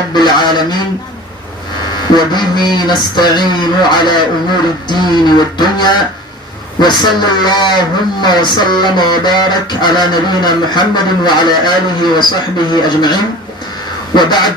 رب العالمين وبه نستعين على أمور الدين والدنيا وصلى اللهم وسلم وبارك على نبينا محمد وعلى آله وصحبه أجمعين وبعد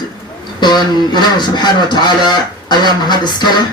إله سبحانه وتعالى أيام هذا السكرة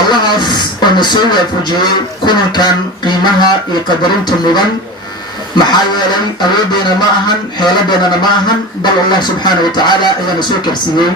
الله ونسوي فوجي كل كان قيمها يقدرون تمضن محايلي أودينا معهن حيلدنا معهن بل الله سبحانه وتعالى أيها نسوي كرسيين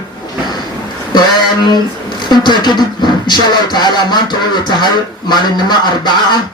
انت كده إن شاء الله تعالى ما أنت تهي مع النماء 4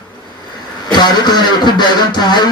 تاريخنا يكون بايدان تهي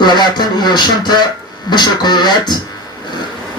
لواتن يوشنتا بشكويات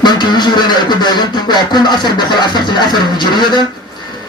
ممكن يجرينا يكون بايدان وكل أثر بخل أثرت الأثر الهجرية ده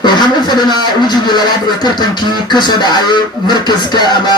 waxaan u fadhinaa wejigii labaad ee tartankii ka soo dhacay markaska ama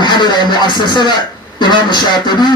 maxaa la yidhaha mu'asasada imaam shaatibi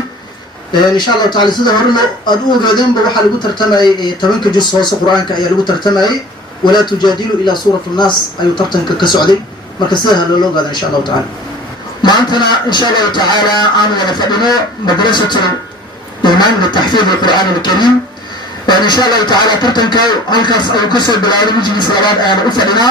insha allahu taala sida horena aad u ogaadeenba waxaa lagu tartamayay 10 juz hoose qur-aanka ayaa lagu tartamayay walaa tujaadilu ilaa suuratu nnaas ayuu tartanka ka socday marka sidaa loola ogaada insha allahu taala maantana insha allahu tacaala aan wada fadhino madrasatu imaan litaxfiid alqur'aan alkariim إن شاء الله تعالى ترتنكا هالكاس أو كسر بالعالم يجي سلامات أنا أفرنا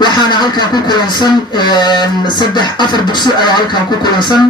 وحنا هالكا كوكو لنسن نسدح أفر بصير على هالكا كوكو لنسن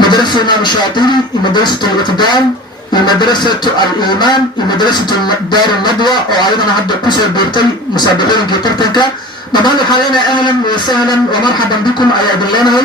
مدرسة الإمام الشاطبي مدرسة الإقدام مدرسة الإيمان مدرسة دار الندوة وأيضا هذا كسر بيرتي مسابقين في ترتنكا نبغى حالنا أهلا وسهلا ومرحبا بكم على أدلنا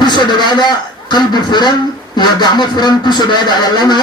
كسر هذا قلب فرن ودعم فرن كسر هذا على لنا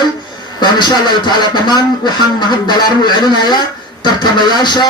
وإن شاء الله تعالى كمان وحن مهد دلار وعلنا يا ترتمياشا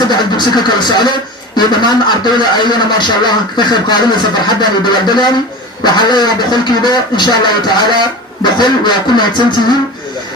صدق الدكسي كلا سعله يدمان أرضنا أينا ما شاء الله كخير قارين سفر حدا يدور دلاني وحلا بخل كده إن شاء الله تعالى بخل وكنا تنتهي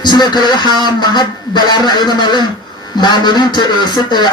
سيدا كلا وحا مهد دلار أينا له معمولين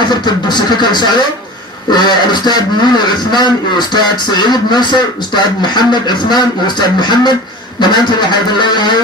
أثرت الدكسي كلا سعله الأستاذ نور عثمان الأستاذ سعيد موسى الأستاذ محمد عثمان الأستاذ محمد لما أنت وحيد الله هاي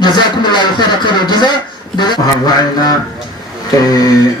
جزاكم الله خير الجزاء وعلنا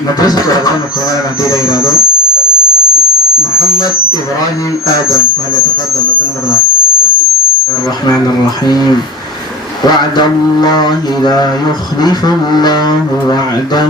مدرسة القرآن القرآن مدينة إرادة محمد إبراهيم آدم وهل يتقدم بإذن الله الرحمن الرحيم وعد الله لا يخلف الله وعده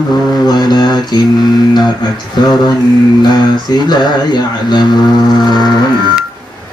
ولكن أكثر الناس لا يعلمون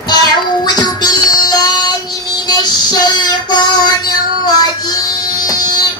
أعوذ بالله من الشيطان الرجيم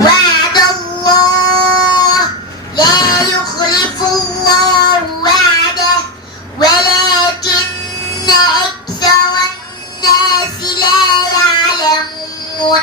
وعد الله لا يخلف الله وعده ولكن أكثر الناس لا يعلمون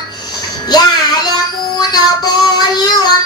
يعلمون ظاهرا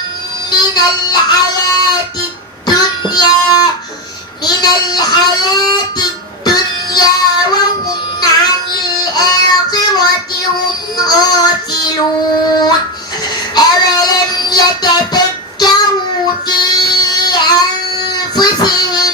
من الحياة الدنيا وهم عن الآخرة هم غافلون أولم يتفكروا في أنفسهم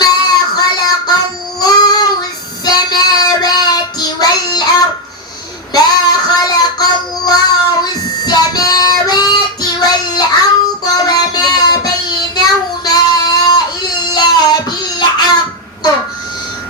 ما خلق الله السماوات والأرض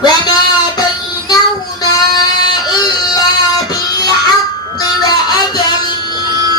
وما بينهما إلا بالحق وأجل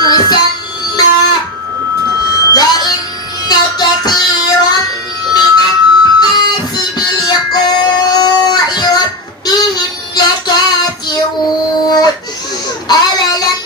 مسمى وإن كثيرا من الناس بلقاء ربهم لكافرون أولم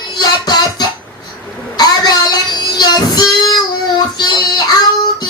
يسيروا في الأرض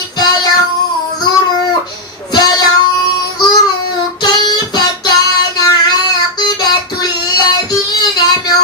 فينظروا كيف كان عاقبة الذين من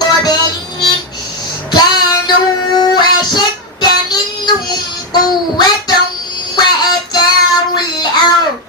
قبلهم كانوا أشد منهم قوة وأثاروا الأرض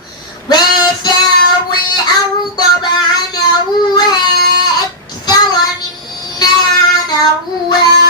وعمروها أكثر مما عمروها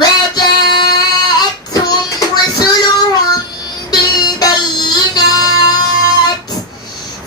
وجاءتهم رسلهم بالبينات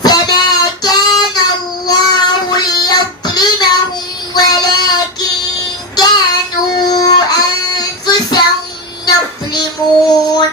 فما كان الله ليظلمهم ولكن كانوا أنفسهم يظلمون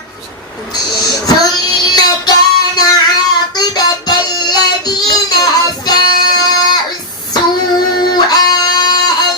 ثم كان عاقبة الذين أساءوا السوء أن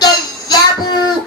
كذبوا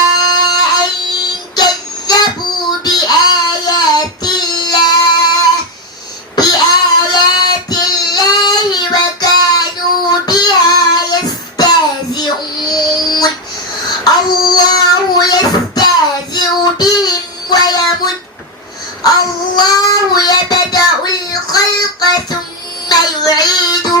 الله يبدأ الخلق ثم يعيده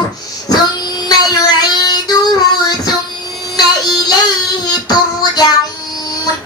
ثم إليه ترجعون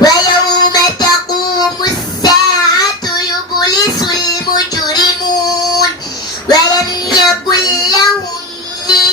ويوم تقوم الساعة يبلس المجرمون ولم يكن لهم من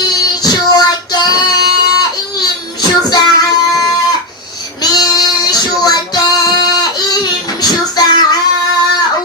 شركائهم شفعاء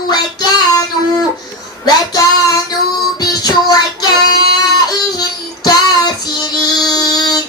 وكانوا بشركائهم كافرين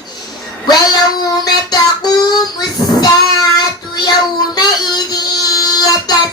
ويوم تقوم الساعة يومئذ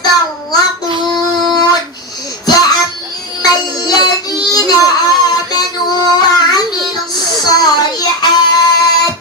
يتفرقون فأما الذين آمنوا وعملوا الصالحات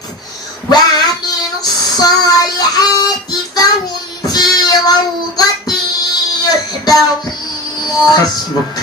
فهم في روضة يحبرون. حسبك.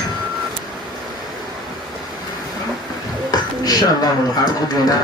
إن شاء الله وحنقضينا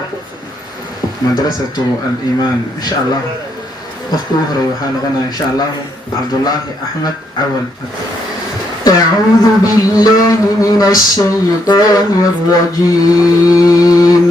مدرسة الإيمان إن شاء الله. أخوه وحنقنا إن شاء الله عبد الله أحمد عول. أعوذ بالله من الشيطان الرجيم.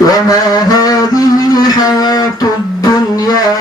وما هذه الحياة الدنيا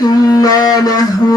إلا لهو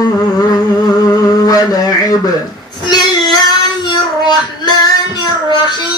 ولعب. بسم الله الرحمن الرحيم.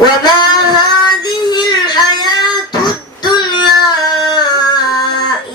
وما هذه الحياة الدنيا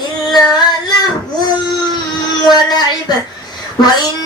إلا لهو ولعب وإن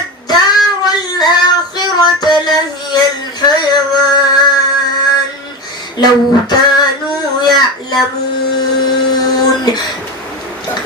الدار الآخرة لهي الحيوان لو كانوا يعلمون.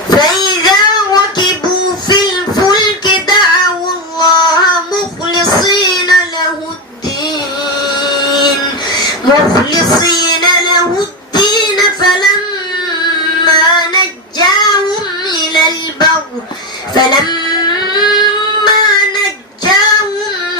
فإذا ركبوا في الفلك دعوا الله مخلصين له الدين فلما نجاهم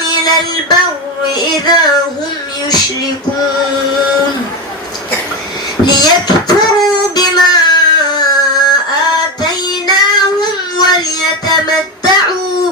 إلى البر إذا هم يشركون ليكفروا بما آتيناهم وليتمتعوا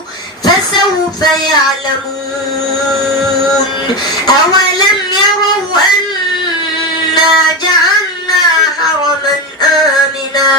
فسوف يعلمون. أولم يروا أنا جعلنا حرما آمنا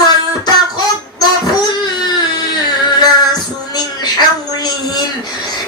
ويتخطف الناس من حولهم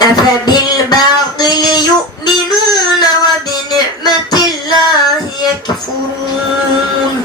أفبالباطل يؤمنون وبنعمة الله يكفرون.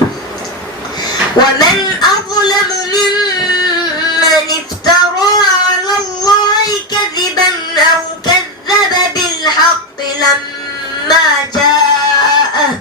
ومن أظلم ممن افترى على الله كذبا أو كذب بالحق لما جاءه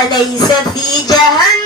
أليس في جهنم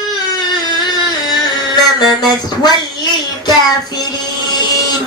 مثوى للكافرين.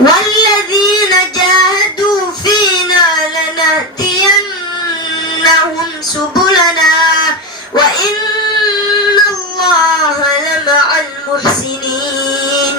والذين جاهدوا فينا لنهدينهم سبلنا وإن الله لمع المحسنين.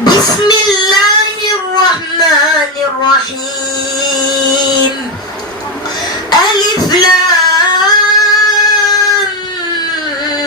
بسم الله الرحمن الرحيم. ألف لام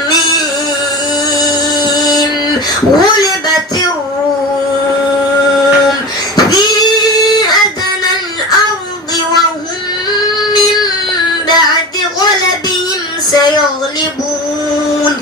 ميم. غلبت الروم في أدنى الأرض وهم من بعد غلبهم سيغلبون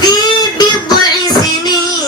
في بضع سنين.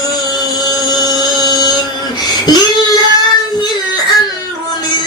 لله الأمر من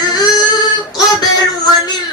قبل ومن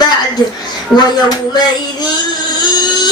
بعد ويومئذ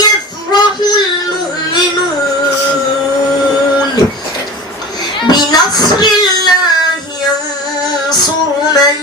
يفرح المؤمنون. بنصر الله ينصر من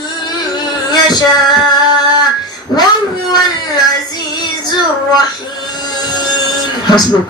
يشاء وهو العزيز الرحيم. حسبك.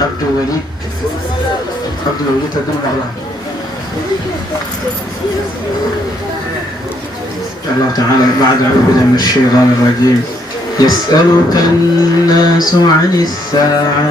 عبد الوليد تدم الله. الله تعالى بعد أعوذ من الشيطان الرجيم. يسألك الناس عن الساعة.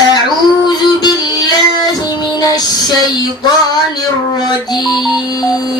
أعوذ بالله من الشيطان الرجيم.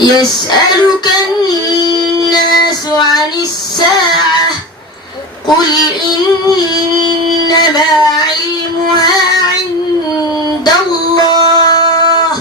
يسألك الناس عن الساعة قل إنما علمها عند الله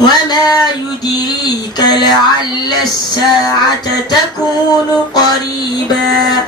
وما يدريك لعل الساعة تكون قريبا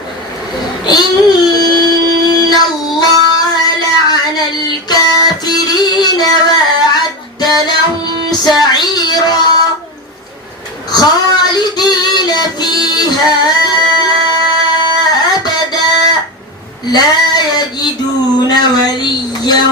إن الله لعن الكافرين وأعد لهم سعيرا خالدين فيها أبدا لا يجدون وليا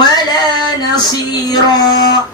ولا نصيرا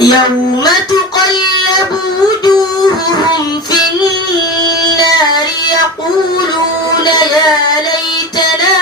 يوم تقلب وجوههم في النار يقولون يا ليتنا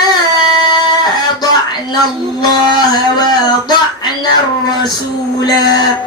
أطعنا الله وأطعنا الرسولا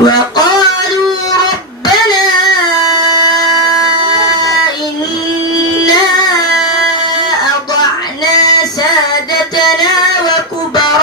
وقالوا ربنا إنا أطعنا سادتنا وكبراءنا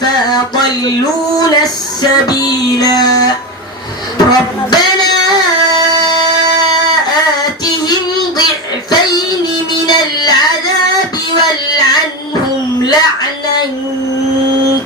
فأضلونا السبيلا ربنا آتهم ضعفين من العذاب والعنهم لعنا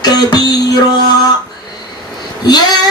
كبيرا يا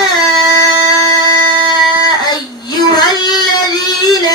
أيها الذين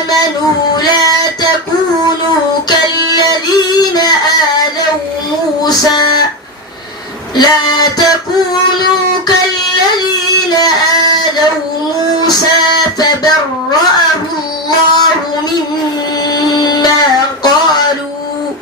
آمنوا لا تكونوا كالذين آذوا موسى فبرأه الله مما قالوا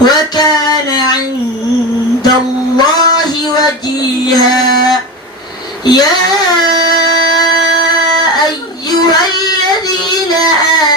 وكان عند الله وجيها يا أيها الذين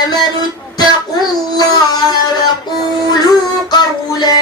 آمنوا اتقوا الله وقولوا قولا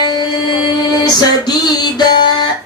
سديدا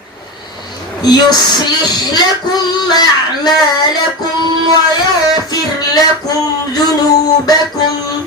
يصلح لكم أعمالكم ويغفر لكم ذنوبكم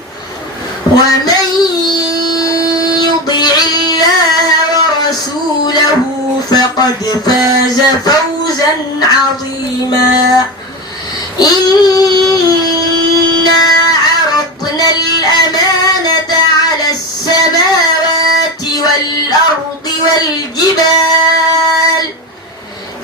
ومن يطع الله ورسوله فقد فاز فوزا عظيما إنا عرضنا الأمانة على السماوات والأرض والجبال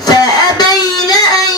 فأبين أن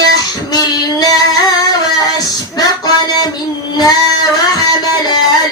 يحملنها وأشفقن منها وحملها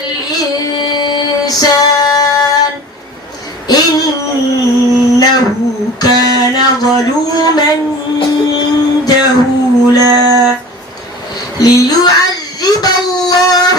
الإنسان إنه كان ظلوما جهولا ليعذب الله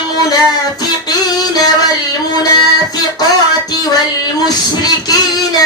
المنافقين والمنافقات والمشركين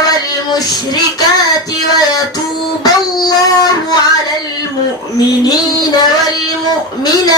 والمشركات ويتوب الله على المؤمنين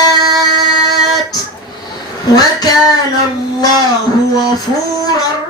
والمؤمنات وكان الله غفورا